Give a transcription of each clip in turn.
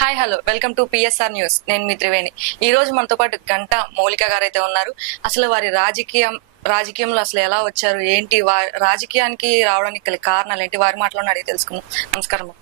Hi hello welcome to PSR news. నేను మీ త్రివేణి. ఈ రోజు మనతో పాటు గంట మౌలిక గారు అయితే ఉన్నారు. అసలు వారి రాజకీయంలో అసలు ఎలా వచ్చారు, ఏంటి రాజకీయానికి రావడానికి గల కారణాలు ఏంటి, వారి మాటలోనే అడిగి తెలుసుకుందాం. నమస్కారం.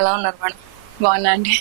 ఎలా ఉన్నారు మేడం? బాగున్నా అండి.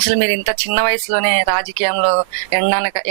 అసలు మీరు ఇంత చిన్న వయసులోనే రాజకీయంలో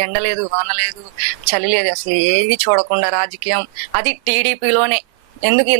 ఎండ లేదు, వాన లేదు, చలి లేదు, అసలు ఏది చూడకుండా రాజకీయం, అది టీడీపీలోనే ఎందుకు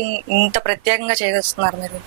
ఇంత ప్రత్యేకంగా చేస్తున్నారు మీరు?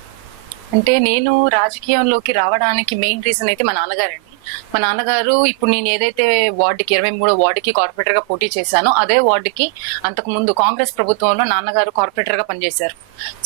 అంటే నేను రాజకీయంలోకి రావడానికి మెయిన్ రీజన్ అయితే మా నాన్నగారండి. మా నాన్నగారు ఇప్పుడు నేను ఏదైతే వార్డుకి 23వ వార్డుకి కార్పొరేటర్ గా పోటీ చేశానో అదే వార్డుకి అంతకు ముందు కాంగ్రెస్ ప్రభుత్వంలో నాన్నగారు కార్పొరేటర్ గా పనిచేశారు.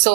సో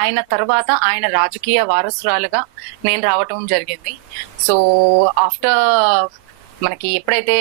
ఆయన తర్వాత ఆయన రాజకీయ వారసురాలుగా నేను రావటం జరిగింది. సో ఆఫ్టర్ మనకి ఎప్పుడైతే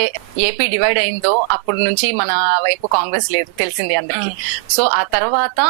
ఏపీ డివైడ్ అయిందో అప్పటి నుంచి మన వైపు కాంగ్రెస్ లేదు, తెలిసింది అందరికి. సో ఆ తర్వాత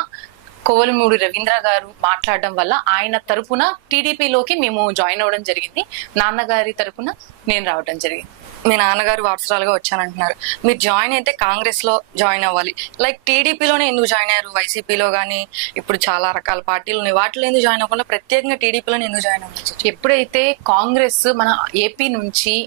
కోవలమూడి రవీంద్ర గారు మాట్లాడడం వల్ల ఆయన తరపున టీడీపీలోకి మేము జాయిన్ అవ్వడం జరిగింది. నాన్నగారి తరపున నేను రావడం జరిగింది. మీ నాన్నగారు వారసురాలుగా వచ్చానంటున్నారు. మీరు జాయిన్ అయితే కాంగ్రెస్ లో జాయిన్ అవ్వాలి, లైక్ టీడీపీలోనే ఎందుకు జాయిన్ అయ్యారు? వైసీపీలో కానీ ఇప్పుడు చాలా రకాల పార్టీలు ఉన్నాయి, వాటిలో ఎందుకు జాయిన్ అవ్వకుండా ప్రత్యేకంగా టీడీపీలోనే ఎందుకు జాయిన్ అవ్వాలి? ఎప్పుడైతే కాంగ్రెస్ మన ఏపీ నుంచి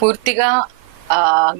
పూర్తిగా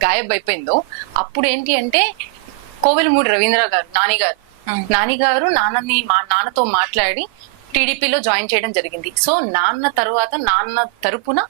గాయబ్ అయిపోయిందో అప్పుడు ఏంటి అంటే కోవెలమూడి రవీంద్ర గారు నాన్నగారు నాన్నతో మాట్లాడి టీడీపీలో జాయిన్ చేయడం జరిగింది. సో నాన్న తరపున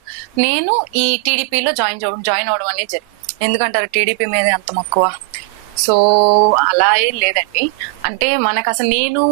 నేను ఈ టీడీపీలో జాయిన్ అవడం అనేది జరిగింది. ఎందుకంటారు టీడీపీ మీద అంత మక్కువ? సో అలా ఏం లేదండి. అంటే మనకు అసలు నేను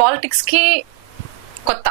పాలిటిక్స్ కి కొత్త,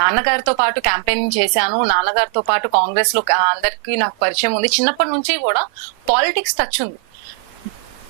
నాన్నగారితో పాటు క్యాంపెయినింగ్ చేశాను, నాన్నగారితో పాటు కాంగ్రెస్ లో అందరికి నాకు పరిచయం ఉంది. చిన్నప్పటి నుంచి కూడా పాలిటిక్స్ టచ్ ఉంది.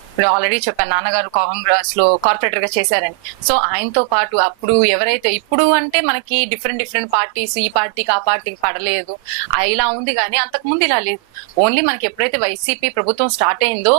ఇప్పుడు ఆల్రెడీ చెప్పాను, నాన్నగారు కాంగ్రెస్ లో కార్పొరేటర్ గా చేశారని. సో ఆయనతో పాటు అప్పుడు ఎవరైతే ఇప్పుడు అంటే మనకి డిఫరెంట్ పార్టీస్, ఈ పార్టీకి ఆ పార్టీకి పడలేదు ఇలా ఉంది, కానీ అంతకు ముందు ఇలా లేదు. ఓన్లీ మనకి ఎప్పుడైతే వైసీపీ ప్రభుత్వం స్టార్ట్ అయిందో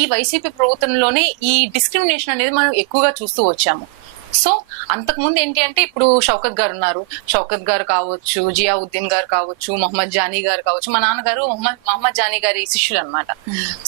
ఈ వైసీపీ ప్రభుత్వంలోనే ఈ డిస్క్రిమినేషన్ అనేది మనం ఎక్కువగా చూస్తూ వచ్చాము. సో అంతకు ముందు ఏంటి అంటే ఇప్పుడు షౌకత్ గారు ఉన్నారు, షౌకత్ గారు కావచ్చు, జియావుద్దీన్ గారు కావచ్చు, మొహమ్మద్ జానీ గారు కావచ్చు. మా నాన్నగారు మొహమ్మద్ జానీ గారి శిష్యులు అనమాట.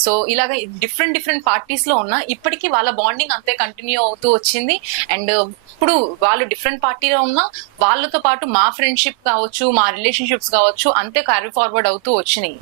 సో ఇలాగ డిఫరెంట్ పార్టీస్ లో ఉన్న ఇప్పటికీ వాళ్ళ బాండింగ్ అంతే కంటిన్యూ అవుతూ వచ్చింది. అండ్ ఇప్పుడు వాళ్ళు డిఫరెంట్ పార్టీలో ఉన్న వాళ్ళతో పాటు మా ఫ్రెండ్షిప్ కావచ్చు, మా రిలేషన్షిప్స్ కావచ్చు అంతే క్యారీ ఫార్వర్డ్ అవుతూ వచ్చినాయి.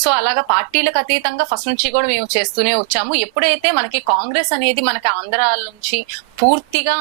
సో అలాగా పార్టీలకు అతీతంగా ఫస్ట్ నుంచి కూడా మేము చేస్తూనే వచ్చాము. ఎప్పుడైతే మనకి కాంగ్రెస్ అనేది మనకి ఆంధ్ర నుంచి పూర్తిగా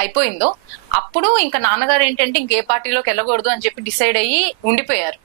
అయిపోయిందో అప్పుడు ఇంకా నాన్నగారు ఏంటంటే ఇంకే పార్టీలోకి వెళ్ళకూడదు అని చెప్పి డిసైడ్ అయ్యి ఉండిపోయారు.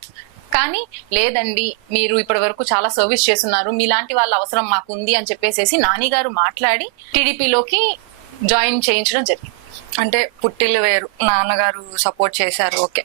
కానీ లేదండి, మీరు ఇప్పటి వరకు చాలా సర్వీస్ చేస్తున్నారు, మీలాంటి వాళ్ళ అవసరం మాకు ఉంది అని చెప్పేసి నాన్నగారు మాట్లాడి టీడీపీలోకి జాయిన్ చేయించడం జరిగింది. అంటే పుట్టిల్లు వేరు, నాన్నగారు సపోర్ట్ చేశారు, ఓకే.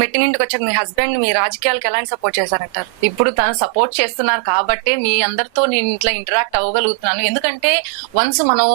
మెట్టినింటికి వచ్చాక మీ హస్బెండ్ మీ రాజకీయాలకు ఎలాంటి సపోర్ట్ చేశారంటారు? ఇప్పుడు తను సపోర్ట్ చేస్తున్నారు కాబట్టి మీ అందరితో నేను ఇట్లా ఇంటరాక్ట్ అవ్వగలుగుతున్నాను. ఎందుకంటే వన్స్ మనం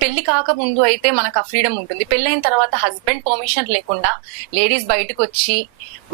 పెళ్లి కాక ముందు అయితే మనకు ఆ ఫ్రీడమ్ ఉంటుంది. పెళ్ళైన తర్వాత హస్బెండ్ పర్మిషన్ లేకుండా లేడీస్ బయటకు వచ్చి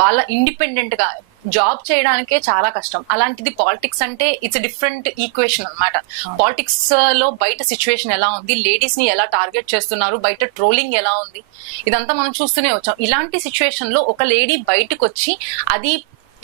వాళ్ళ ఇండిపెండెంట్ గా జాబ్ చేయడానికే చాలా కష్టం. అలాంటిది పాలిటిక్స్ అంటే ఇట్స్ డిఫరెంట్ ఈక్వేషన్ అనమాట. పాలిటిక్స్ లో బయట సిచ్యువేషన్ ఎలా ఉంది, లేడీస్ ని ఎలా టార్గెట్ చేస్తున్నారు, బయట ట్రోలింగ్ ఎలా ఉంది, ఇదంతా మనం చూస్తూనే వచ్చాం. ఇలాంటి సిచ్యువేషన్ లో ఒక లేడీ బయటకు వచ్చి అది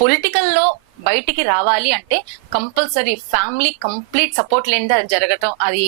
పొలిటికల్ లో బయటికి రావాలి అంటే కంపల్సరీ ఫ్యామిలీ కంప్లీట్ సపోర్ట్ లేనిదే అది జరగటం, అది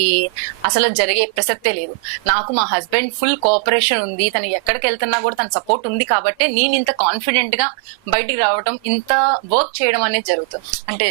అసలు జరిగే ప్రసక్తే లేదు. నాకు మా హస్బెండ్ ఫుల్ కోఆపరేషన్ ఉంది, తను ఎక్కడికి వెళ్తున్నా కూడా తన సపోర్ట్ ఉంది కాబట్టి నేను ఇంత కాన్ఫిడెంట్ గా బయటికి రావడం, ఇంత వర్క్ చేయడం అనేది జరుగుతుంది. అంటే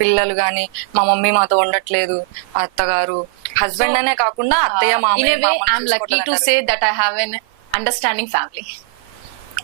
పిల్లలు గాని మా మమ్మీ మాతో ఉండట్లేదు, అత్తగారు హస్బెండ్ అనే కాకుండా అత్తయ్య మామయ్య, I'm lucky to say that I have an understanding family.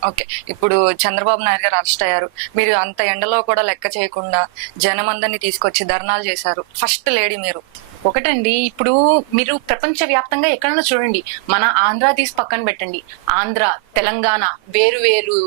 Okay. ఇప్పుడు చంద్రబాబు నాయుడు గారు అరెస్ట్ అయ్యారు, మీరు అంత ఎండలో కూడా లెక్క చేయకుండా జనమందరినీ తీసుకొచ్చి ధర్నాలు చేశారు, ఫస్ట్ లేడీ మీరు. ఒకటండి, ఇప్పుడు మీరు ప్రపంచ వ్యాప్తంగా ఎక్కడన్నా చూడండి, మన ఆంధ్ర తీసి పక్కన పెట్టండి, ఆంధ్ర, తెలంగాణ, వేరు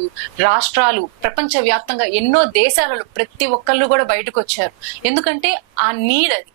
రాష్ట్రాలు, ప్రపంచ వ్యాప్తంగా ఎన్నో దేశాలలో ప్రతి ఒక్కళ్ళు కూడా బయటకు వచ్చారు. ఎందుకంటే ఆ నీడ్ అది.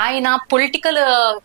ఆయన పొలిటికల్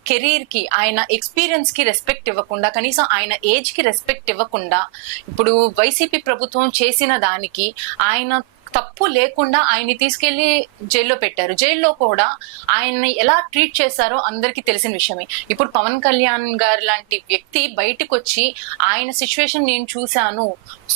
కెరీర్ కి, ఆయన ఎక్స్పీరియన్స్ కి రెస్పెక్ట్ ఇవ్వకుండా, కనీసం ఆయన ఏజ్ కి రెస్పెక్ట్ ఇవ్వకుండా ఇప్పుడు వైసీపీ ప్రభుత్వం చేసిన దానికి ఆయన తప్పు లేకుండా ఆయన్ని తీసుకెళ్లి జైల్లో పెట్టారు. జైల్లో కూడా ఆయన్ని ఎలా ట్రీట్ చేశారో అందరికీ తెలిసిన విషయమే. ఇప్పుడు పవన్ కళ్యాణ్ గారు లాంటి వ్యక్తి బయటకు వచ్చి ఆయన సిచ్యువేషన్ నేను చూశాను,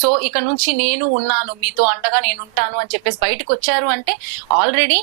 సో ఇక నుంచి నేను ఉన్నాను, మీతో అండగా నేను ఉంటాను అని చెప్పేసి బయటకు వచ్చారు అంటే ఆల్రెడీ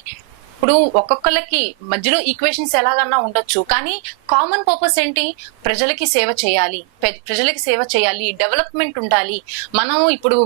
ఇప్పుడు ఒక్కొక్కరికి మధ్యలో ఈక్వేషన్స్ ఎలాగన్నా ఉండొచ్చు, కానీ కామన్ పర్పస్ ఏంటి? ప్రజలకి సేవ చేయాలి, ప్రజలకి సేవ చేయాలి, డెవలప్మెంట్ ఉండాలి. మనం ఇప్పుడు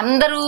అందరూ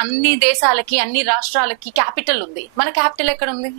అన్ని దేశాలకి, అన్ని రాష్ట్రాలకి క్యాపిటల్ ఉంది. మన క్యాపిటల్ ఎక్కడ ఉంది?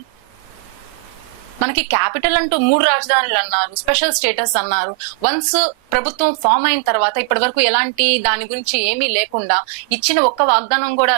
మనకి క్యాపిటల్ అంటూ 3 రాజధానులు అన్నారు, స్పెషల్ స్టేటస్ అన్నారు. వన్స్ ప్రభుత్వం ఫామ్ అయిన తర్వాత ఇప్పటి వరకు ఎలాంటి దాని గురించి ఏమీ లేకుండా, ఇచ్చిన ఒక్క వాగ్దానం కూడా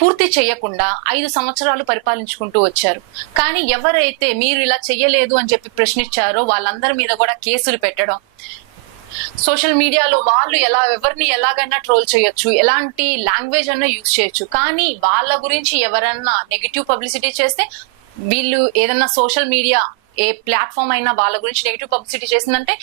పూర్తి చేయకుండా 5 సంవత్సరాలు పరిపాలించుకుంటూ వచ్చారు. కానీ ఎవరైతే మీరు ఇలా చెయ్యలేదు అని చెప్పి ప్రశ్నించారో వాళ్ళందరి మీద కూడా కేసులు పెట్టడం, సోషల్ మీడియాలో వాళ్ళు ఎవరిని ఎలాగైనా ట్రోల్ చేయొచ్చు, ఎలాంటి లాంగ్వేజ్ అన్నా యూజ్ చేయొచ్చు. కానీ వాళ్ళ గురించి ఎవరన్నా నెగిటివ్ పబ్లిసిటీ చేస్తే, వీళ్ళు ఏదన్నా సోషల్ మీడియా ఏ ప్లాట్ఫామ్ అయినా వాళ్ళ గురించి నెగిటివ్ పబ్లిసిటీ చేసిందంటే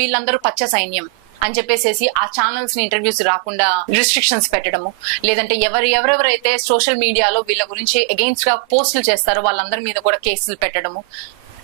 వీళ్ళందరూ పచ్చ సైన్యం అని చెప్పేసి ఆ ఛానల్స్ ని ఇంటర్వ్యూస్ రాకుండా రిస్ట్రిక్షన్స్ పెట్టడము, లేదంటే ఎవరెవరైతే సోషల్ మీడియాలో వీళ్ళ గురించి అగెయిన్స్ట్ గా పోస్టులు చేస్తారో వాళ్ళందరి మీద కూడా కేసులు పెట్టడము,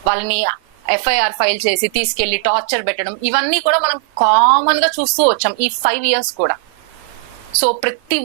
వాళ్ళని ఎఫ్ఐఆర్ ఫైల్ చేసి తీసుకెళ్లి టార్చర్ పెట్టడం, ఇవన్నీ కూడా మనం కామన్ గా చూస్తూ వచ్చాం ఈ 5 years కూడా. సో ప్రతి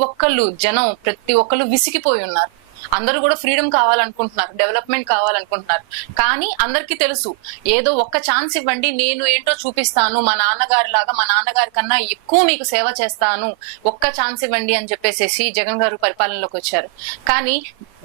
ఒక్కళ్ళు విసిగిపోయి ఉన్నారు. అందరూ కూడా ఫ్రీడమ్ కావాలనుకుంటున్నారు, డెవలప్మెంట్ కావాలనుకుంటున్నారు. కానీ అందరికీ తెలుసు, ఏదో ఒక్క ఛాన్స్ ఇవ్వండి, నేను ఏంటో చూపిస్తాను, మా నాన్నగారి కన్నా ఎక్కువ మీకు సేవ చేస్తాను, ఒక్క ఛాన్స్ ఇవ్వండి అని చెప్పేసి జగన్ గారు పరిపాలనలోకి వచ్చారు. కానీ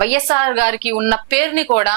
వైఎస్ఆర్ గారికి ఉన్న పేరుని కూడా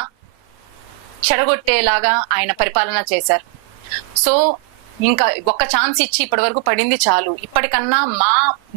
చెడగొట్టేలాగా ఆయన పరిపాలన చేశారు. సో ఇంకా ఒక్క ఛాన్స్ ఇచ్చి ఇప్పటి వరకు పడింది చాలు, ఇప్పటికన్నా మా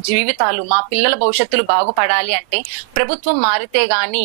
జీవితాలు, మా పిల్లల భవిష్యత్తులు బాగుపడాలి అంటే ప్రభుత్వం మారితే గాని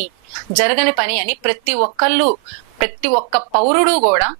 జరగని పని అని ప్రతి ఒక్క పౌరుడు కూడా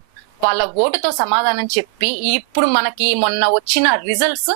వాళ్ళ ఓటుతో సమాధానం చెప్పి, ఇప్పుడు మనకి మొన్న వచ్చిన రిజల్ట్స్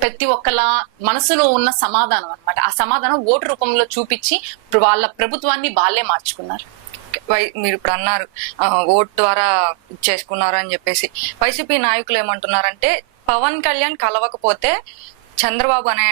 ప్రతి ఒక్కల మనసులో ఉన్న సమాధానం అన్నమాట. ఆ సమాధానం ఓటు రూపంలో చూపించి వాళ్ళ ప్రభుత్వాన్ని వాళ్ళే మార్చుకున్నారు. మీరు ఇప్పుడు అన్నారు ఓట్ ద్వారా చేసుకున్నారు అని చెప్పేసి, వైసీపీ నాయకులు ఏమంటున్నారంటే పవన్ కళ్యాణ్ కలవకపోతే చంద్రబాబు అనే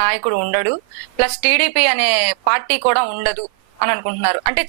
నాయకుడు ఉండడు, ప్లస్ టీడీపీ అనే పార్టీ కూడా ఉండదు అని అనుకుంటున్నారు. అంటే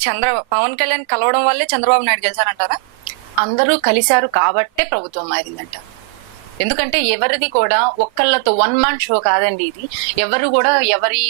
పవన్ కళ్యాణ్ కలవడం వల్లే చంద్రబాబు నాయుడు గెలిచారంటారా? అందరూ కలిశారు కాబట్టే ప్రభుత్వం మారిందంట. ఎందుకంటే ఎవరిది కూడా ఒక్కళ్ళతో 1 man షో కాదండి ఇది. ఎవరు కూడా ఎవరి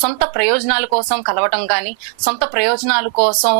సొంత ప్రయోజనాల కోసం కలవటం కానీ, సొంత ప్రయోజనాల కోసం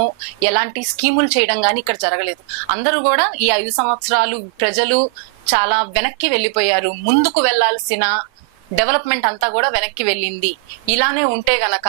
ఎలాంటి స్కీములు చేయడం కానీ ఇక్కడ జరగలేదు. అందరూ కూడా ఈ 5 సంవత్సరాలు ప్రజలు చాలా వెనక్కి వెళ్ళిపోయారు. ముందుకు వెళ్లాల్సిన డెవలప్మెంట్ అంతా కూడా వెనక్కి వెళ్ళింది. ఇలానే ఉంటే గనక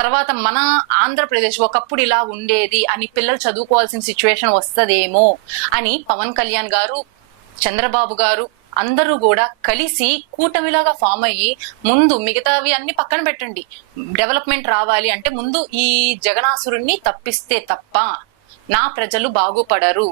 తర్వాత మన ఆంధ్రప్రదేశ్ ఒకప్పుడు ఇలా ఉండేది అని పిల్లలు చదువుకోవాల్సిన సిచ్యువేషన్ వస్తదేమో అని పవన్ కళ్యాణ్ గారు, చంద్రబాబు గారు అందరూ కూడా కలిసి కూటమిలాగా ఫామ్ అయ్యి, ముందు మిగతావి అన్ని పక్కన పెట్టండి, డెవలప్మెంట్ రావాలి అంటే ముందు ఈ జగనాసురుణ్ణి తప్పిస్తే తప్ప నా ప్రజలు బాగుపడరు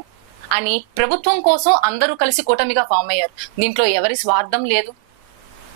అని ప్రభుత్వం కోసం అందరూ కలిసి కూటమిగా ఫామ్ అయ్యారు. దీంట్లో ఎవరి స్వార్థం లేదు,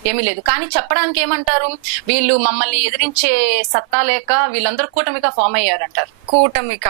ఏమీ లేదు. కానీ చెప్పడానికి ఏమంటారు, వీళ్ళు మమ్మల్ని ఎదిరించే సత్తా లేక వీళ్ళందరూ కూటమిగా ఫామ్ అయ్యారంటారు. కూటమిక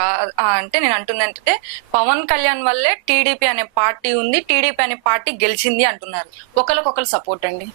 అంటే నేను అంటుంది ఏంటంటే పవన్ కళ్యాణ్ వల్లే టీడీపీ అనే పార్టీ ఉంది, టీడీపీ అనే పార్టీ గెలిచింది అంటున్నారు. ఒకరికొకరు సపోర్ట్ అండి.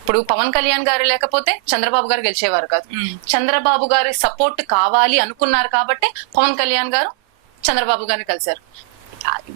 ఇప్పుడు పవన్ కళ్యాణ్ గారు లేకపోతే చంద్రబాబు గారు గెలిచేవారు కాదు. చంద్రబాబు గారి సపోర్ట్ కావాలి అనుకున్నారు కాబట్టి పవన్ కళ్యాణ్ గారు చంద్రబాబు గారిని కలిశారు.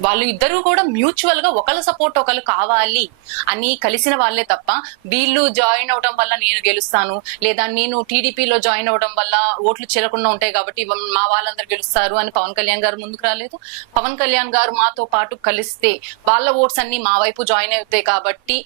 వాళ్ళు ఇద్దరు కూడా మ్యూచువల్ గా ఒకళ్ళ సపోర్ట్ ఒకళ్ళు కావాలి అని కలిసిన వాళ్ళే తప్ప, వీళ్ళు జాయిన్ అవడం వల్ల నేను గెలుస్తాను, లేదా నేను టీడీపీలో జాయిన్ అవడం వల్ల ఓట్లు చేరకుండా ఉంటాయి కాబట్టి మా వాళ్ళందరూ గెలుస్తారు అని పవన్ కళ్యాణ్ గారు ముందుకు రాలేదు. పవన్ కళ్యాణ్ గారు మాతో పాటు కలిస్తే వాళ్ళ ఓట్స్ అన్ని మా వైపు జాయిన్ అవుతాయి కాబట్టి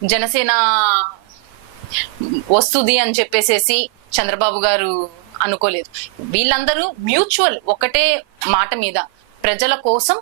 జనసేన వస్తుంది అని చెప్పేసేసి చంద్రబాబు గారు అనుకోలేదు. వీళ్ళందరూ మ్యూచువల్ ఒకటే మాట మీద ప్రజల కోసం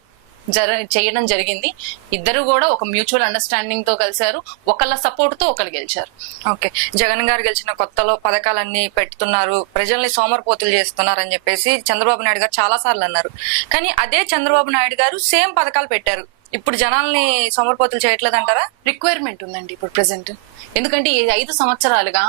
చేయడం జరిగింది. ఇద్దరు కూడా ఒక మ్యూచువల్ అండర్స్టాండింగ్ తో కలిశారు, ఒకళ్ళ సపోర్ట్ తో ఒకళ్ళు గెలిచారు. ఓకే, జగన్ గారు గెలిచిన కొత్తలో పథకాలన్నీ పెడుతున్నారు, ప్రజల్ని సోమరిపోతులు చేస్తున్నారు అని చెప్పేసి చంద్రబాబు నాయుడు గారు చాలా సార్లు అన్నారు. కానీ అదే చంద్రబాబు నాయుడు గారు సేమ్ పథకాలు పెట్టారు. ఇప్పుడు జనాల్ని సోమరిపోతులు చేయట్లేదు అంటారా? రిక్వైర్మెంట్ ఉందండి ఇప్పుడు ప్రెసెంట్. ఎందుకంటే ఈ 5 సంవత్సరాలుగా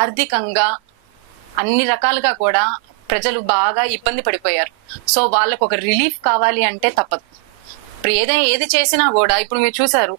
ఆర్థికంగా అన్ని రకాలుగా కూడా ప్రజలు బాగా ఇబ్బంది పడిపోయారు. సో వాళ్ళకు ఒక రిలీఫ్ కావాలి అంటే తప్పదు. ఇప్పుడు ఏది చేసినా కూడా ఇప్పుడు మీరు చూసారు,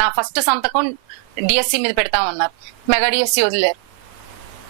నా ఫస్ట్ సంతకం డిఎస్సి మీద పెడతామన్నారు, మెగా డిఎస్సి వదిలేరు.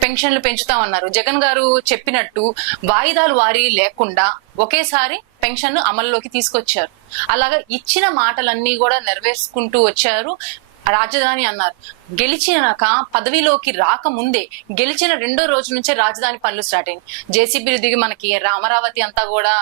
పెన్షన్లు పెంచుతామన్నారు. జగన్ గారు చెప్పినట్టు వాయిదాలు వారీ లేకుండా ఒకేసారి పెన్షన్ అమల్లోకి తీసుకొచ్చారు. అలాగా ఇచ్చిన మాటలన్నీ కూడా నెరవేర్చుకుంటూ వచ్చారు. రాజధాని అన్నారు. గెలిచినాక పదవిలోకి రాకముందే గెలిచిన 2వ రోజు నుంచే రాజధాని పనులు స్టార్ట్ అయింది. జేసీబీలు దిగి మనకి అమరావతి అంతా కూడా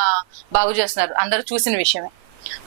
బాగు చేస్తున్నారు, అందరూ చూసిన విషయమే.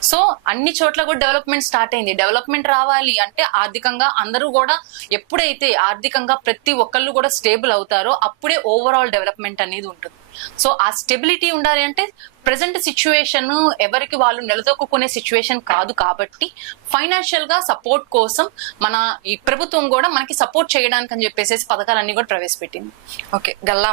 సో అన్ని చోట్ల కూడా డెవలప్మెంట్ స్టార్ట్ అయింది. డెవలప్మెంట్ రావాలి అంటే ఆర్థికంగా అందరూ కూడా, ఎప్పుడైతే ఆర్థికంగా ప్రతి ఒక్కళ్ళు కూడా స్టేబుల్ అవుతారో అప్పుడే ఓవరాల్ డెవలప్మెంట్ అనేది ఉంటుంది. సో ఆ స్టెబిలిటీ ఉండాలి అంటే ప్రెసెంట్ సిచ్యువేషన్ ఎవరికి వాళ్ళు నిలదొక్కునే సిచ్యువేషన్ కాదు కాబట్టి ఫైనాన్షియల్ గా సపోర్ట్ కోసం మన ఈ ప్రభుత్వం కూడా మనకి సపోర్ట్ చేయడానికి అని చెప్పేసి పథకాలన్నీ కూడా ప్రవేశపెట్టింది. ఓకే, గల్లా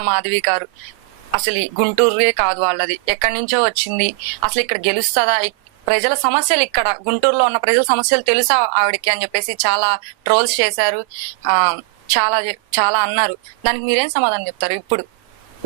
మాధవి గారు అసలు ఈ గుంటూరువే కాదు వాళ్ళది, ఎక్కడి నుంచో వచ్చింది, అసలు ఇక్కడ గెలుస్తుందా, ప్రజల సమస్యలు ఇక్కడ గుంటూరులో ఉన్న ప్రజల సమస్యలు తెలుసా ఆవిడకి అని చెప్పేసి చాలా ట్రోల్స్ చేశారు, చాలా చాలా అన్నారు. దానికి మీరేం సమాధానం చెప్తారు? ఇప్పుడు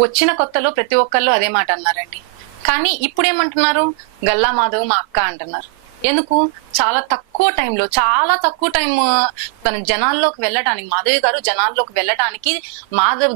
వచ్చిన కొత్తలో ప్రతి ఒక్కళ్ళు అదే మాట అన్నారండి. కానీ ఇప్పుడు ఏమంటున్నారు? గల్లా మాధవ్ మా అక్క అంటున్నారు. ఎందుకు? చాలా తక్కువ టైం తన జనాల్లోకి వెళ్ళటానికి, మాధవి గారు జనాల్లోకి వెళ్ళటానికి,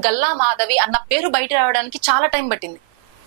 గల్లా మాధవి అన్న పేరు బయట రావడానికి చాలా టైం పట్టింది.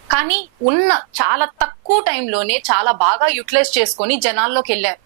కానీ ఉన్న చాలా తక్కువ టైంలోనే చాలా బాగా యూటిలైజ్ చేసుకొని జనాల్లోకి వెళ్ళారు.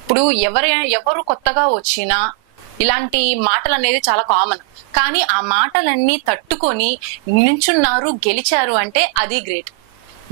ఇప్పుడు ఎవరు కొత్తగా వచ్చినా ఇలాంటి మాటలు అనేది చాలా కామన్. కానీ ఆ మాటలన్నీ తట్టుకొని నించున్నారు, గెలిచారు అంటే అది గ్రేట్.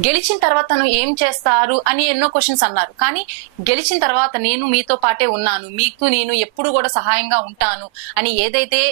గెలిచిన తర్వాత తను ఏం చేస్తారు అని ఎన్నో క్వశ్చన్స్ అన్నారు. కానీ గెలిచిన తర్వాత నేను మీతో పాటే ఉన్నాను, మీకు నేను ఎప్పుడు కూడా సహాయంగా ఉంటాను అని ఏదైతే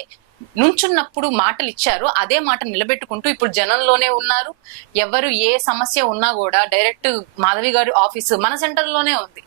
నుంచున్నప్పుడు మాటలు ఇచ్చారో అదే మాట నిలబెట్టుకుంటూ ఇప్పుడు జనంలోనే ఉన్నారు. ఎవరు ఏ సమస్య ఉన్నా కూడా డైరెక్ట్ మాధవి గారి ఆఫీసు మన సెంటర్ లోనే ఉంది.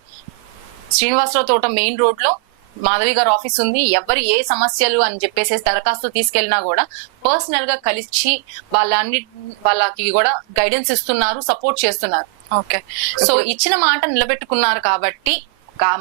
శ్రీనివాసరావు తోట మెయిన్ రోడ్ లో మాధవి గారి ఆఫీస్ ఉంది. ఎవరు ఏ సమస్యలు అని చెప్పేసి దరఖాస్తు తీసుకెళ్లినా కూడా పర్సనల్ గా కలిసి వాళ్ళకి కూడా గైడెన్స్ ఇస్తున్నారు, సపోర్ట్ చేస్తున్నారు. ఓకే, సో ఇచ్చిన మాట నిలబెట్టుకున్నారు కాబట్టి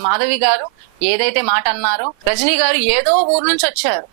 మాధవి గారు ఏదైతే మాట అన్నారో, రజనీ గారు ఏదో ఊరు నుంచి వచ్చారు,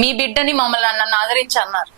మీ బిడ్డని మమ్మల్ని నన్ను ఆదరించి అన్నారు.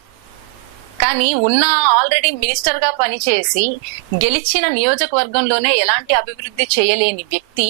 కానీ ఉన్న ఆల్రెడీ మినిస్టర్ గా పనిచేసి గెలిచిన నియోజకవర్గంలోనే ఎలాంటి అభివృద్ధి చేయలేని వ్యక్తి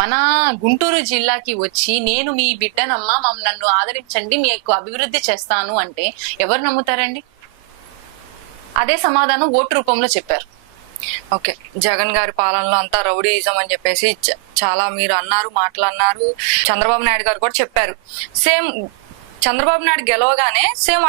మన గుంటూరు జిల్లాకి వచ్చి నేను మీ బిడ్డనమ్మా నన్ను ఆదరించండి, మీకు అభివృద్ధి చేస్తాను అంటే ఎవరు నమ్ముతారండి? అదే సమాధానం ఓటు రూపంలో చెప్పారు. ఓకే, జగన్ గారి పాలనలో అంతా రౌడీయిజం అని చెప్పేసి చాలా మీరు అన్నారు, మాటలన్నారు. చంద్రబాబు నాయుడు గారు కూడా చెప్పారు. సేమ్ చంద్రబాబు నాయుడు గెలవగానే సేమ్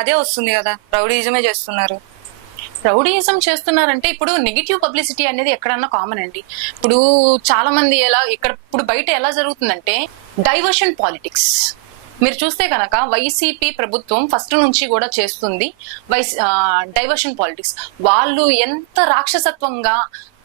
అదే వస్తుంది కదా, రౌడీయిజమే చేస్తున్నారు. రౌడీయిజం చేస్తున్నారంటే ఇప్పుడు నెగిటివ్ పబ్లిసిటీ అనేది ఎక్కడన్నా కామన్ అండి. ఇప్పుడు చాలా మంది ఇప్పుడు బయట ఎలా జరుగుతుందంటే డైవర్షన్ పాలిటిక్స్. మీరు చూస్తే కనుక వైసీపీ ప్రభుత్వం ఫస్ట్ నుంచి కూడా చేస్తుంది డైవర్షన్ పాలిటిక్స్. వాళ్ళు ఎంత రాక్షసత్వంగా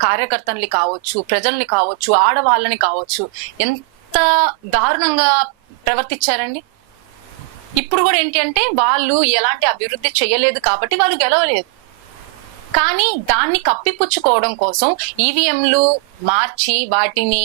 కార్యకర్తల్ని కావచ్చు, ప్రజల్ని కావచ్చు, ఆడవాళ్ళని కావచ్చు ఎంత దారుణంగా ప్రవర్తించారండి. ఇప్పుడు కూడా ఏంటి అంటే వాళ్ళు ఎలాంటి అభివృద్ధి చేయలేదు కాబట్టి వాళ్ళు గెలవలేదు. కానీ దాన్ని కప్పిపుచ్చుకోవడం కోసం ఈవీఎంలు మార్చి వాటిని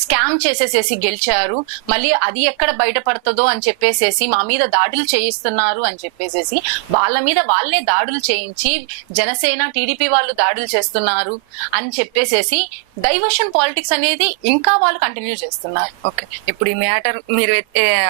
స్కామ్ చేసేసేసి గెలిచారు. మళ్ళీ అది ఎక్కడ బయటపడుతుందో అని చెప్పేసేసి మా మీద దాడులు చేయిస్తున్నారు అని చెప్పేసేసి వాళ్ళ మీద వాళ్ళే దాడులు చేయించి జనసేన టీడీపీ వాళ్ళు దాడులు చేస్తున్నారు అని చెప్పేసేసి డైవర్షన్ పాలిటిక్స్ అనేది ఇంకా వాళ్ళు కంటిన్యూ చేస్తున్నారు. ఓకే, ఇప్పుడు ఈ మ్యాటర్ మీరు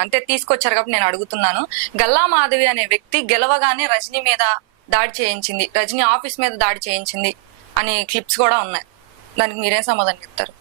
అంటే తీసుకొచ్చారు కాబట్టి నేను అడుగుతున్నాను. గల్లా మాధవి అనే వ్యక్తి గెలవగానే రజనీ మీద దాడి చేయించింది, రజనీ ఆఫీస్ మీద దాడి చేయించింది అని క్లిప్స్ కూడా ఉన్నాయి. దానికి మీరేం సమాధానం చెప్తారు?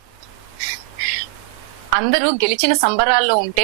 అందరూ గెలిచిన సంబరాల్లో ఉంటే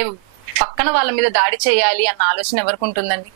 పక్కన వాళ్ళ మీద దాడి చేయాలి అన్న ఆలోచన ఎవరికి ఉంటుందండి?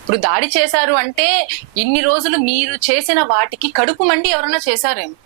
ఇప్పుడు దాడి చేశారు అంటే ఇన్ని రోజులు మీరు చేసిన వాటికి కడుపు మండి ఎవరైనా చేశారేమో.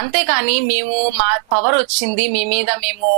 అంతేకాని మేము మా పవర్ వచ్చింది మీ మీద, మేము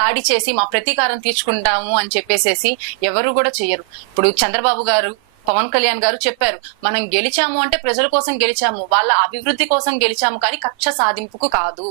దాడి చేసి మా ప్రతీకారం తీర్చుకుంటాము అని చెప్పేసేసి ఎవరు కూడా చెయ్యరు. ఇప్పుడు చంద్రబాబు గారు, పవన్ కళ్యాణ్ గారు చెప్పారు, మనం గెలిచాము అంటే ప్రజల కోసం గెలిచాము, వాళ్ళ అభివృద్ధి కోసం గెలిచాము, కానీ కక్ష సాధింపుకు కాదు.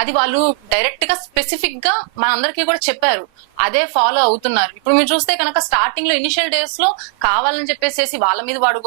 అది వాళ్ళు డైరెక్ట్ గా స్పెసిఫిక్ గా మనందరికీ కూడా చెప్పారు, అదే ఫాలో అవుతున్నారు. ఇప్పుడు మీరు చూస్తే కనుక స్టార్టింగ్ లో ఇనిషియల్ డేస్ లో కావాలని చెప్పేసి వాళ్ళ మీద వాళ్ళు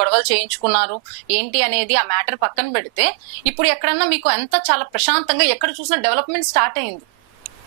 గొడవలు చేయించుకున్నారు ఏంటి అనేది ఆ మ్యాటర్ పక్కన పెడితే, ఇప్పుడు ఎక్కడన్నా మీకు ఎంత చాలా ప్రశాంతంగా ఎక్కడ చూసినా డెవలప్మెంట్ స్టార్ట్ అయింది,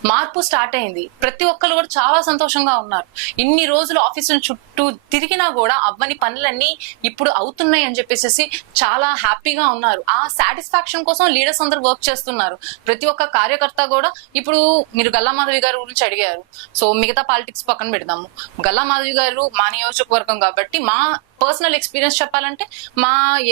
మార్పు స్టార్ట్ అయింది. ప్రతి ఒక్కరు కూడా చాలా సంతోషంగా ఉన్నారు. ఇన్ని రోజులు ఆఫీసుల చుట్టూ తిరిగినా కూడా అవ్వని పనులన్నీ ఇప్పుడు అవుతున్నాయి అని చెప్పేసి చాలా హ్యాపీగా ఉన్నారు. ఆ సాటిస్ఫాక్షన్ కోసం లీడర్స్ అందరూ వర్క్ చేస్తున్నారు. ప్రతి ఒక్క కార్యకర్త కూడా ఇప్పుడు మీరు గల్లా మాధవి గారి గురించి అడిగారు, సో మిగతా పాలిటిక్స్ పక్కన పెడదాము. గల్లా మాధవి గారు మా నియోజకవర్గం కాబట్టి మా పర్సనల్ ఎక్స్పీరియన్స్ చెప్పాలంటే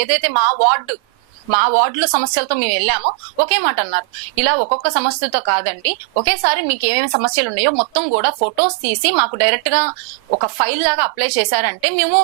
ఏదైతే మా వార్డు మా వార్డులో సమస్యలతో మేము వెళ్ళామో ఒకే మాట అన్నారు, ఇలా ఒక్కొక్క సమస్యతో కాదండి, ఒకేసారి మీకు ఏమేమి సమస్యలు ఉన్నాయో మొత్తం కూడా ఫొటోస్ తీసి మాకు డైరెక్ట్ గా ఒక ఫైల్ లాగా అప్లై చేశారంటే మేము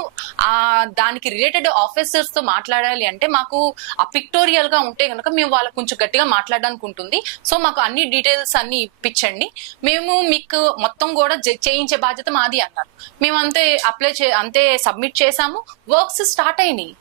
ఆ దానికి రిలేటెడ్ ఆఫీసర్స్ తో మాట్లాడాలి అంటే మాకు ఆ పిక్టోరియల్ గా ఉంటే కనుక మేము వాళ్ళకి కొంచెం గట్టిగా మాట్లాడడానికి ఉంటుంది. సో మాకు అన్ని డీటెయిల్స్ అన్ని ఇప్పించండి, మేము మీకు మొత్తం కూడా చేయించే బాధ్యత మాది అన్నారు. మేము అంతే అంతే సబ్మిట్ చేసాము, వర్క్స్ స్టార్ట్ అయినాయి.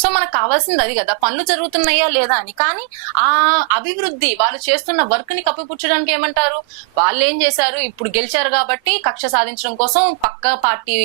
సో మనకు కావాల్సింది అది కదా, పనులు జరుగుతున్నాయా లేదా అని. కానీ ఆ అభివృద్ధి వాళ్ళు చేస్తున్న వర్క్ ని కప్పిపుచ్చడానికి ఏమంటారు, వాళ్ళు ఏం చేశారు, ఇప్పుడు గెలిచారు కాబట్టి కక్ష సాధించడం కోసం పక్క పార్టీ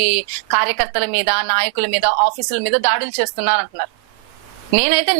కార్యకర్తల మీద, నాయకుల మీద, ఆఫీసుల మీద దాడులు చేస్తున్నారు అంటున్నారు.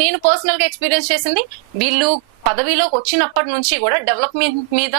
నేను పర్సనల్ గా ఎక్స్పీరియన్స్ చేసింది, వీళ్ళు పదవిలోకి వచ్చినప్పటి నుంచి కూడా డెవలప్మెంట్ మీద,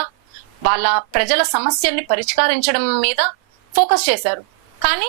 వాళ్ళ ప్రజల సమస్యల్ని పరిష్కరించడం మీద ఫోకస్ చేశారు. కానీ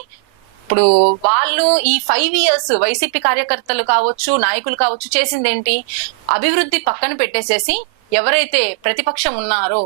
ఇప్పుడు వాళ్ళు ఈ 5 years వైసీపీ కార్యకర్తలు కావచ్చు, నాయకులు కావచ్చు చేసింది ఏంటి, అభివృద్ధి పక్కన పెట్టేసేసి ఎవరైతే ప్రతిపక్షం ఉన్నారో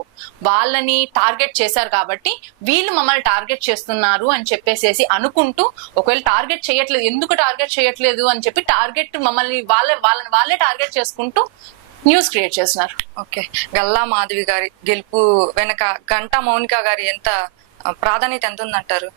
వాళ్ళని టార్గెట్ చేశారు కాబట్టి వీళ్ళు మమ్మల్ని టార్గెట్ చేస్తున్నారు అని చెప్పేసేసి అనుకుంటూ, ఒకవేళ టార్గెట్ చేయట్లేదు, ఎందుకు టార్గెట్ చేయట్లేదు అని చెప్పి టార్గెట్ మమ్మల్ని వాళ్ళే టార్గెట్ చేసుకుంటూ న్యూస్ క్రియేట్ చేస్తున్నారు. ఓకే, గల్లా మాధవి గారి గెలుపు వెనక గంటా మౌనిక గారి ఎంత ప్రాధాన్యత ఎంత ఉందంటారు?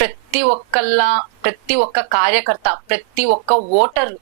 ప్రతి ఒక్క కార్యకర్త, ప్రతి ఒక్క ఓటర్,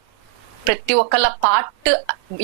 ప్రతి ఒక్కళ్ళ పార్ట్,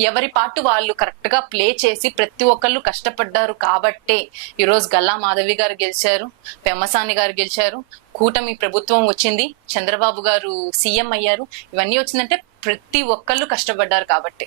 ఎవరి పార్ట్ వాళ్ళు కరెక్ట్ గా ప్లే చేసి ప్రతి ఒక్కళ్ళు కష్టపడ్డారు కాబట్టే ఈరోజు గల్లా మాధవి గారు గెలిచారు, పెమ్మసాని గారు గెలిచారు, కూటమి ప్రభుత్వం వచ్చింది, చంద్రబాబు గారు సీఎం అయ్యారు. ఇవన్నీ వచ్చిందంటే ప్రతి ఒక్కళ్ళు కష్టపడ్డారు కాబట్టి.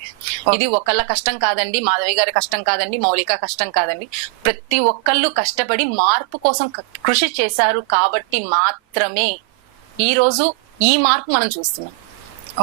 ఇది ఒకళ్ళ కష్టం కాదండి, మాధవి గారి కష్టం కాదండి, మౌలిక కష్టం కాదండి, ప్రతి ఒక్కళ్ళు కష్టపడి మార్పు కోసం కృషి చేశారు కాబట్టి మాత్రమే ఈ రోజు ఈ మార్పు మనం చూస్తున్నాం.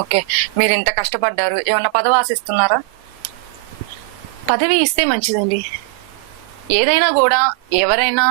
ఓకే, మీరు ఇంత కష్టపడ్డారు, ఏమన్నా పదవి ఆశిస్తున్నారా? పదవి ఇస్తే మంచిదండి. ఏదైనా కూడా ఎవరైనా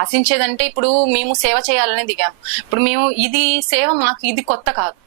ఆశించేదంటే, ఇప్పుడు మేము సేవ చేయాలనే దిగాము. ఇప్పుడు మేము ఇది సేవ, మాకు ఇది కొత్త కాదు.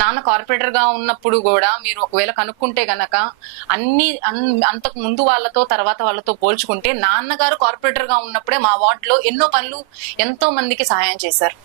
నాన్న కార్పొరేటర్ గా ఉన్నప్పుడు కూడా మీరు ఒకవేళ కనుక్కుంటే గనక అంతకు ముందు వాళ్ళతో తర్వాత వాళ్ళతో పోల్చుకుంటే నాన్నగారు కార్పొరేటర్ గా ఉన్నప్పుడే మా వార్డులో ఎన్నో పనులు ఎంతో మందికి సహాయం చేశారు.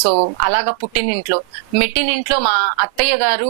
సో అలాగా పుట్టినింట్లో, మెట్టినింట్లో మా అత్తయ్య గారు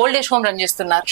ఓల్డ్ ఏజ్ హోమ్ రన్ చేస్తున్నారు.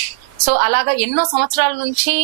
సో అలాగా ఎన్నో సంవత్సరాల నుంచి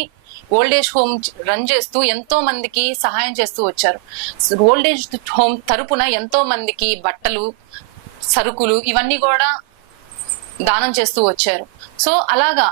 ఓల్డ్ ఏజ్ హోమ్ రన్ చేస్తూ ఎంతో మందికి సహాయం చేస్తూ వచ్చారు. ఓల్డ్ ఏజ్ హోమ్ తరపున ఎంతో మందికి బట్టలు, సరుకులు ఇవన్నీ కూడా దానం చేస్తూ వచ్చారు. సో అలాగా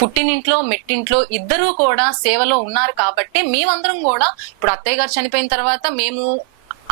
పుట్టినింట్లో మెట్టింట్లో ఇద్దరూ కూడా సేవలో ఉన్నారు కాబట్టి మేమందరం కూడా, ఇప్పుడు అత్తయ్య గారు చనిపోయిన తర్వాత మేము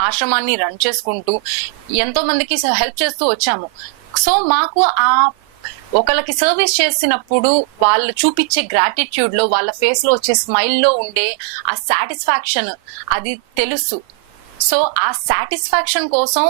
ఆశ్రమాన్ని రన్ చేసుకుంటూ ఎంతో మందికి హెల్ప్ చేస్తూ వచ్చాము. సో మాకు ఆ ఒకళ్ళకి సర్వీస్ చేసినప్పుడు వాళ్ళు చూపించే గ్రాటిట్యూడ్ లో, వాళ్ళ ఫేస్ లో వచ్చే స్మైల్ లో ఉండే ఆ సాటిస్ఫాక్షన్ అది తెలుసు. సో ఆ సాటిస్ఫాక్షన్ కోసం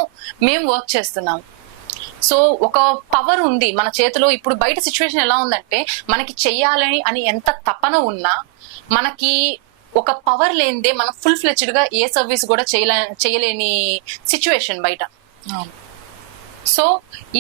మేము వర్క్ చేస్తున్నాం. సో ఒక పవర్ ఉంది మన చేతిలో. ఇప్పుడు బయట సిచ్యువేషన్ ఎలా ఉందంటే, మనకి చెయ్యాలని అని ఎంత తపన ఉన్నా మనకి ఒక పవర్ లేనిదే మనం ఫుల్ ఫ్లెడ్జ్డ్ గా ఏ సర్వీస్ కూడా చేయలేని సిచ్యువేషన్ బయట. సో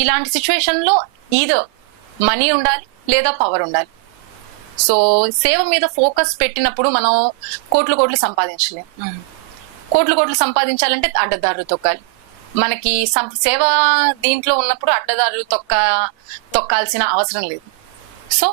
ఇలాంటి సిచ్యువేషన్ లో ఈదో మనీ ఉండాలి లేదా పవర్ ఉండాలి. సో సేవ మీద ఫోకస్ పెట్టినప్పుడు మనం కోట్లు సంపాదించలేం. కోట్లు సంపాదించాలంటే అడ్డదారులు తొక్కాలి. మనకి సేవ దీంట్లో ఉన్నప్పుడు అడ్డదారులు తొక్కాల్సిన అవసరం లేదు. సో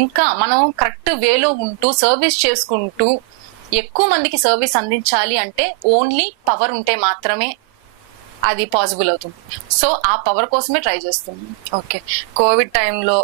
ఇంకా మనం కరెక్ట్ వేలో ఉంటూ సర్వీస్ చేసుకుంటూ ఎక్కువ మందికి సర్వీస్ అందించాలి అంటే ఓన్లీ పవర్ ఉంటే మాత్రమే అది పాసిబుల్ అవుతుంది. సో ఆ పవర్ కోసమే ట్రై చేస్తున్నాం. ఓకే, కోవిడ్ టైంలో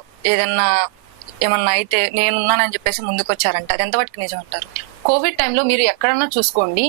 ఏమన్నా అయితే నేనున్నానని చెప్పేసి ముందుకు వచ్చారంట, అది ఎంతవరకు నిజం అంటారు? కోవిడ్ టైంలో మీరు ఎక్కడన్నా చూసుకోండి,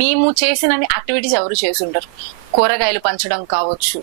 మేము చేసిన యాక్టివిటీస్ ఎవరు చేసి ఉంటారు. కూరగాయలు పంచడం కావచ్చు,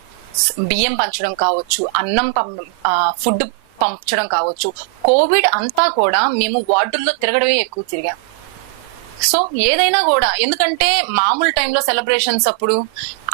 బియ్యం పంచడం కావచ్చు, అన్నం ఫుడ్ పంచడం కావచ్చు. కోవిడ్ అంతా కూడా మేము వార్డుల్లో తిరగడమే ఎక్కువ తిరిగాం. సో ఏదైనా కూడా, ఎందుకంటే మామూలు టైంలో సెలబ్రేషన్స్ అప్పుడు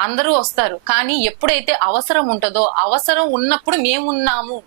అందరూ వస్తారు, కానీ ఎప్పుడైతే అవసరం ఉంటుందో, అవసరం ఉన్నప్పుడు మేమున్నాము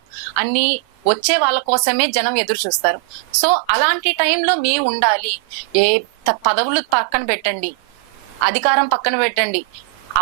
అని వచ్చే వాళ్ళ కోసమే జనం ఎదురు చూస్తారు. సో అలాంటి టైంలో మేము ఉండాలి. ఏ పదవులు పక్కన పెట్టండి, అధికారం పక్కన పెట్టండి,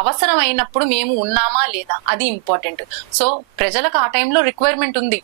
అవసరం అయినప్పుడు మేము ఉన్నామా లేదా అది ఇంపార్టెంట్. సో ప్రజలకు ఆ టైంలో రిక్వైర్మెంట్ ఉంది,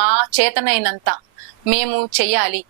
మా చేతనైనంత మేము చెయ్యాలి,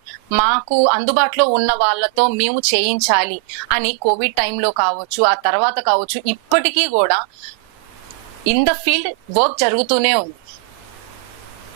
మాకు అందుబాటులో ఉన్న వాళ్ళతో మేము చేయించాలి అని కోవిడ్ టైంలో కావచ్చు, ఆ తర్వాత కావచ్చు, ఇప్పటికీ కూడా ఇన్ ద ఫీల్డ్ వర్క్ జరుగుతూనే ఉంది.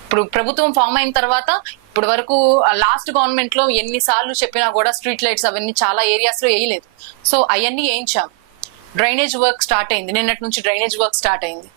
ఇప్పుడు ప్రభుత్వం ఫామ్ అయిన తర్వాత ఇప్పుడు వరకు లాస్ట్ గవర్నమెంట్ లో ఎన్నిసార్లు చెప్పినా కూడా స్ట్రీట్ లైట్స్ అవన్నీ చాలా ఏరియాస్ లో వేయలేదు. సో అవన్నీ వేయించాం. డ్రైనేజ్ వర్క్ స్టార్ట్ అయింది, నిన్నటి నుంచి డ్రైనేజ్ వర్క్ స్టార్ట్ అయింది.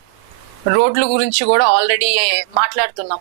రోడ్ల గురించి కూడా ఆల్రెడీ మాట్లాడుతున్నాం.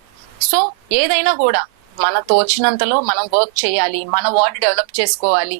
సో ఏదైనా కూడా మన తోచినంతలో మనం వర్క్ చేయాలి, మన వార్డు డెవలప్ చేసుకోవాలి,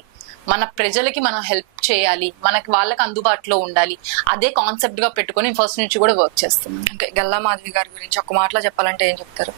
మన ప్రజలకి మనం హెల్ప్ చేయాలి, మనకి వాళ్ళకి అందుబాటులో ఉండాలి. అదే కాన్సెప్ట్ గా పెట్టుకొని ఫస్ట్ నుంచి కూడా వర్క్ చేస్తున్నాం. ఓకే, గల్లా మాధవి గారి గురించి ఒక మాటలో చెప్పాలంటే ఏం చెప్తారు?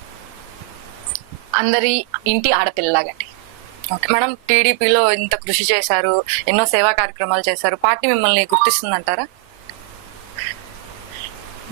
అందరి ఇంటి ఆడపిల్లలాగండి. ఓకే మేడం, టీడీపీలో ఇంత కృషి చేశారు, ఎన్నో సేవా కార్యక్రమాలు చేశారు, పార్టీ మిమ్మల్ని గుర్తిస్తుందంటారా?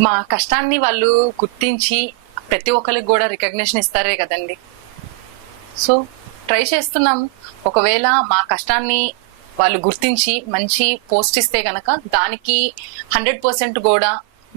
మా కష్టాన్ని వాళ్ళు గుర్తించి ప్రతి ఒక్కరికి కూడా రికగ్నిషన్ ఇస్తారే కదండి. సో ట్రై చేస్తున్నాం. ఒకవేళ మా కష్టాన్ని వాళ్ళు గుర్తించి మంచి పోస్ట్ ఇస్తే గనక దానికి 100% కూడా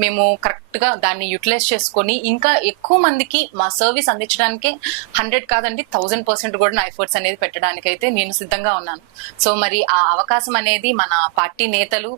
మేము కరెక్ట్ గా దాన్ని యూటిలైజ్ చేసుకొని ఇంకా ఎక్కువ మందికి మా సర్వీస్ అందించడానికి 100 కాదండి 1000% కూడా నా ఎఫర్ట్స్ అనేది పెట్టడానికి అయితే నేను సిద్ధంగా ఉన్నాను. సో మరి ఆ అవకాశం అనేది మన పార్టీ నేతలు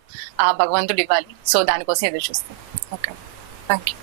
ఆ భగవంతుడు ఇవ్వాలి. సో దానికోసం ఎదురు చూస్తాం. Okay, thank you.